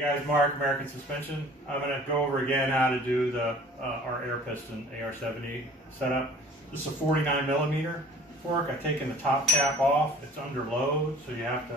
Hey guys, Mark, American Suspension. I'm going to go over again how to do the our air piston AR-70 setup. This is a 49 millimeter fork. I've taken the top cap off. It's under load, so you have to,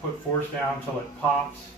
put force down until it pops.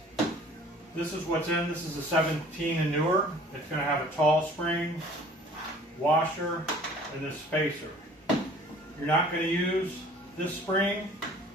This is what's in. This is a 17 and newer. It's going to have a tall spring, washer, and this spacer. You're not going to use this spring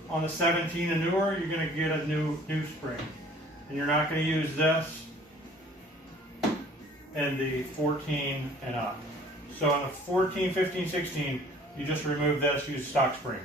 on the 17 and newer. You're going to get a new spring. And you're not going to use this in the 14 and up. So on the 14, 15, 16, you just remove this, use stock spring.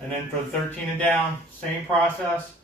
And then for the 13 and down, same process.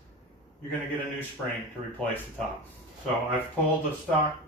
You're going to get a new spring to replace the top. So I've pulled the stock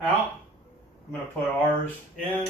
out. I'm going to put ours in.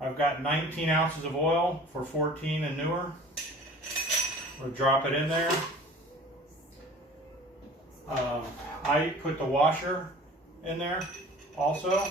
I've got 19 ounces of oil for 14 and newer. I'm going to drop it in there. I put the washer in there also.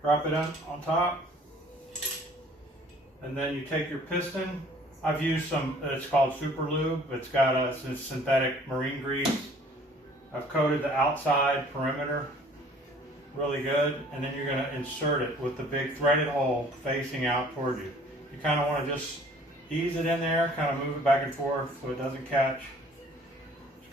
Drop it on top. And then you take your piston. I've used some, it's called Super Lube. It's got a synthetic marine grease. I've coated the outside perimeter really good. And then you're going to insert it with the big threaded hole facing out toward you. You kind of want to just ease it in there, kind of move it back and forth so it doesn't catch.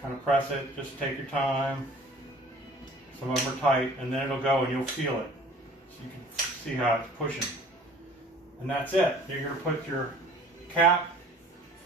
Kind of press it, just take your time. Some of them are tight, and then it'll go and you'll feel it. So you can see how it's pushing. And that's it. You're going to put your cap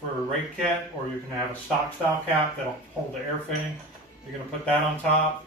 for a rate kit, or you can have a stock style cap that'll hold the air fitting. You're going to put that on top,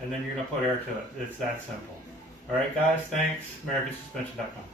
and then you're going to put air to it. It's that simple. All right, guys, thanks. AmericanSuspension.com.